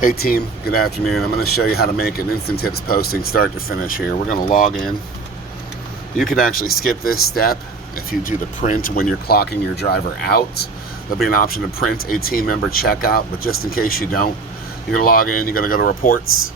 Hey team, good afternoon. I'm going to show you how to make an instant tips posting start to finish here. We're going to log in. You can actually skip this step if you do the print when you're clocking your driver out. There'll be an option to print a team member checkout, but just in case you don't, you're going to log in, you're going to go to reports.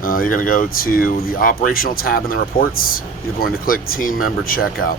You're going to go to the operational tab in the reports. You're going to click team member checkout.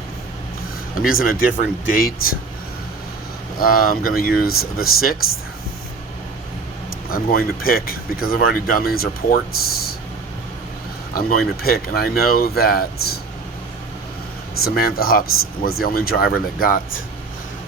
I'm using a different date. I'm going to use the 6th. I'm going to pick, because I've already done these reports, I'm going to pick, and I know that Samantha Hups was the only driver that got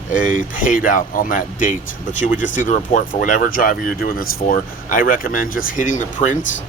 a paid out on that date, but you would just do the report for whatever driver you're doing this for. I recommend just hitting the print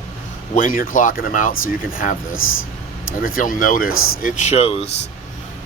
when you're clocking them out so you can have this. And if you'll notice, it shows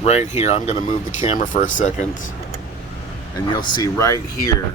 right here. I'm going to move the camera for a second, and you'll see right here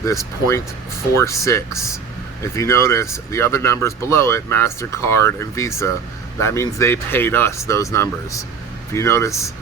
this 0.46. If you notice the other numbers below it, MasterCard and Visa, that means they paid us those numbers. If you notice,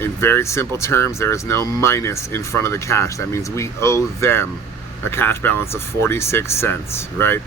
in very simple terms, there is no minus in front of the cash. That means we owe them a cash balance of 46 cents, right?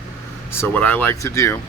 So what I like to do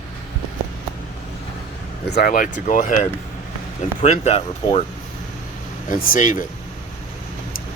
is I like to go ahead and print that report and save it.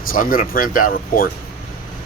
So I'm going to print that report.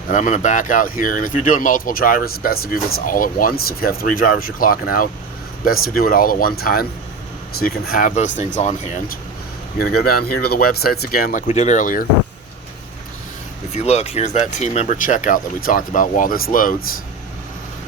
And I'm going to back out here. And if you're doing multiple drivers, it's best to do this all at once. If you have 3 drivers you're clocking out, best to do it all at one time so you can have those things on hand. You're going to go down here to the websites again like we did earlier. If you look, here's that team member checkout that we talked about while this loads.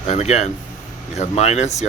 And again, you have minus,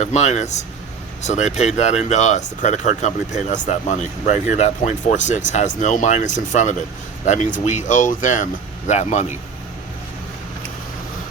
so they paid that into us. The credit card company paid us that money. Right here, that 0.46 has no minus in front of it. That means we owe them that money.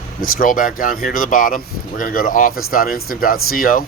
I'm going to scroll back down here to the bottom. We're going to go to office.instant.co.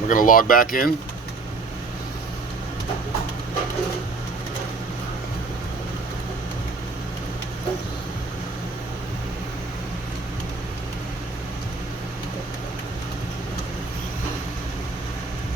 We're going to log back in.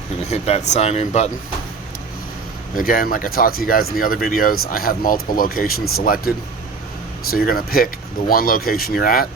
You're going to hit that sign in button. Again, like I talked to you guys in the other videos, I have multiple locations selected. So you're going to pick the one location you're at.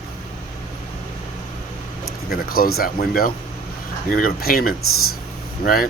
You're going to close that window. You're going to go to payments, right?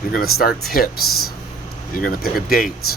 You're going to start tips. You're going to pick a date.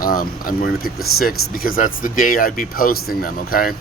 I'm going to pick the 6th because that's the day I'd be posting them, okay?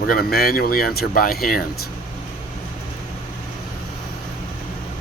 We're going to manually enter by hand.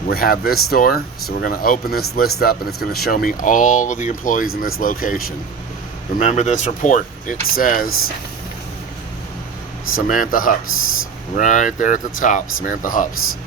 We have this store, so we're going to open this list up and it's going to show me all of the employees in this location. Remember this report, it says Samantha Hups, right there at the top, Samantha Hups.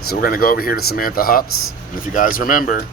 So we're going to go over here to Samantha Hups, and if you guys remember,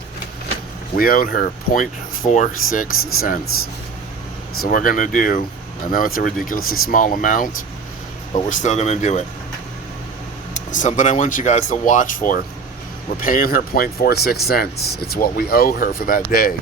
we owed her 0.46 cents. So we're going to do, I know it's a ridiculously small amount, but we're still going to do it. Something I want you guys to watch for. We're paying her 0.46 cents. It's what we owe her for that day.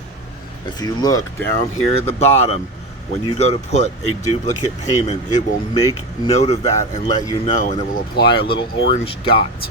If you look down here at the bottom, when you go to put a duplicate payment, it will make note of that and let you know, and it will apply a little orange dot.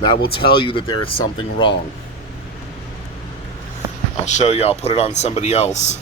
That will tell you that there is something wrong. I'll show you, I'll put it on somebody else.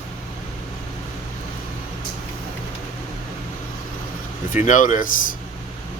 If you notice,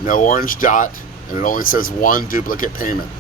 no orange dot, and it only says 1 duplicate payment.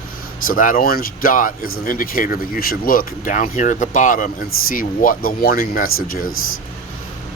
So that orange dot is an indicator that you should look down here at the bottom and see what the warning message is.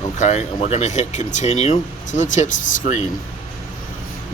Okay, and we're going to hit continue to the tips screen.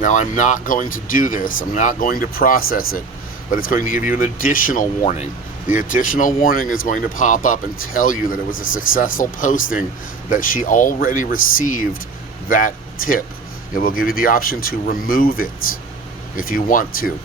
Now I'm not going to do this. I'm not going to process it, but it's going to give you an additional warning. The additional warning is going to pop up and tell you that it was a successful posting, that she already received that tip. It will give you the option to remove it if you want to.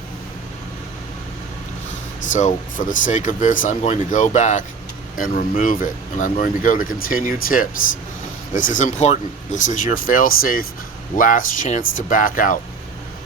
So for the sake of this, I'm going to go back and remove it. And I'm going to go to continue tips. This is important. This is your fail-safe last chance to back out.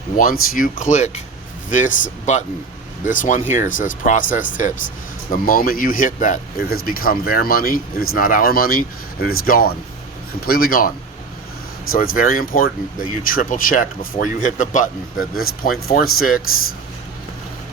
Once you click this button, this one here says process tips. The moment you hit that, it has become their money. It is not our money, and it is gone. Completely gone. So it's very important that you triple check before you hit the button that this 0.46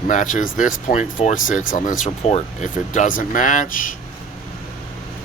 matches this 0.46 on this report. If it doesn't match,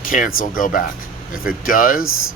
cancel, go back. If it does,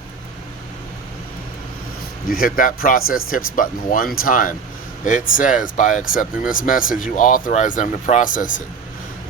You hit that process tips button one time. It says, by accepting this message, you authorize them to process it.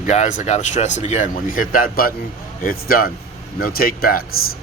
Guys, I gotta stress it again. When you hit that button, it's done. No take-backs.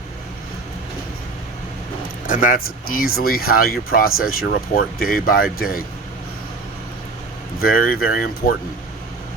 And that's easily how you process your report day by day. Very, very important.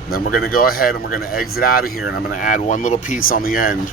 Then we're gonna go ahead and we're gonna exit out of here, and I'm gonna add one little piece on the end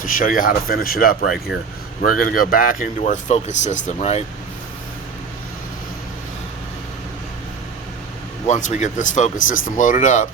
to show you how to finish it up right here. We're gonna go back into our focus system, right? Once we get this focus system loaded up,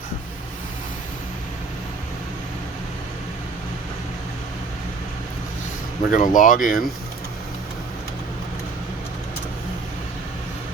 we're going to log in.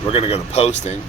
We're going to go to posting.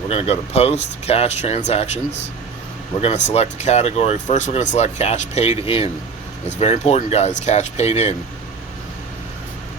We're going to go to post, cash transactions. We're going to select a category. First, we're going to select cash paid in. It's very important, guys, cash paid in.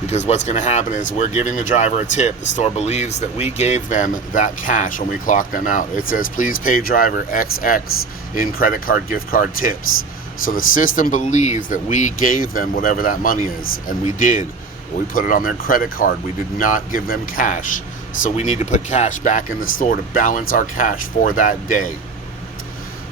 Because what's going to happen is we're giving the driver a tip. The store believes that we gave them that cash when we clock them out. It says, please pay driver XX in credit card, gift card tips. So the system believes that we gave them whatever that money is, and we did. We put it on their credit card. We did not give them cash. So we need to put cash back in the store to balance our cash for that day.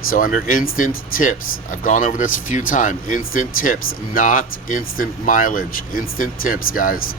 So under instant tips, I've gone over this a few times. Instant tips, not instant mileage. Instant tips, guys.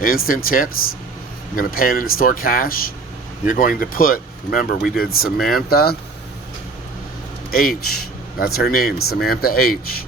Instant tips, you're going to pay it into store cash. You're going to put, remember, we did Samantha H. That's her name, Samantha H.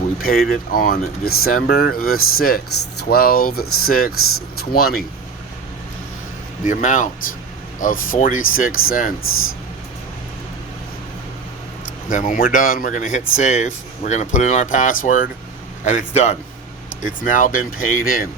We paid it on December the 6th, 12/6/20. The amount of 46 cents. Then when we're done, we're going to hit save. We're going to put in our password, and it's done. It's now been paid in.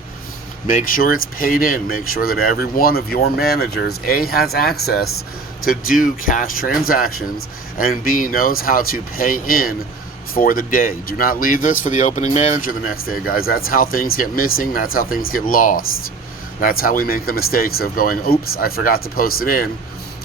Make sure it's paid in. Make sure that every one of your managers, A, has access to do cash transactions, and B, knows how to pay in for the day. Do not leave this for the opening manager the next day, guys. That's how things get missing. That's how things get lost. That's how we make the mistakes of going, oops, I forgot to post it in.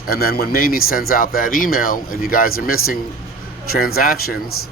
And then when Mamie sends out that email and you guys are missing transactions,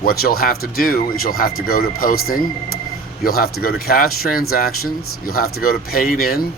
what you'll have to do is you'll have to go to posting, you'll have to go to cash transactions, you'll have to go to paid in.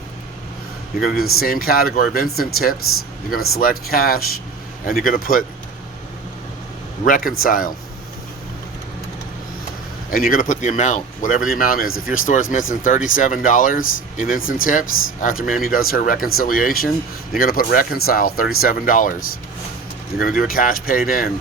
You're going to do the same category of instant tips. You're going to select cash, and you're going to put reconcile. And you're going to put the amount, whatever the amount is. If your store is missing $37 in instant tips after Mamie does her reconciliation, you're going to put reconcile, $37. You're going to do a cash paid in,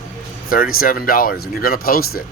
$37, and you're going to post it.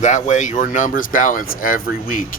That way your numbers balance every week.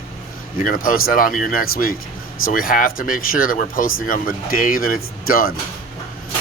You're going to post that onto your next week. So we have to make sure that we're posting on the day that it's done.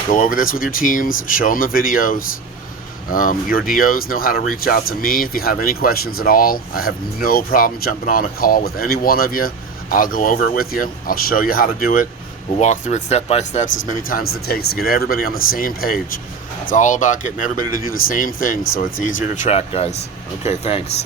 Go over this with your teams, show them the videos. Your DOs know how to reach out to me if you have any questions at all. I have no problem jumping on a call with any one of you. I'll go over it with you. I'll show you how to do it. We'll walk through it step by step as many times as it takes to get everybody on the same page. It's all about getting everybody to do the same thing so it's easier to track, guys. Okay, thanks.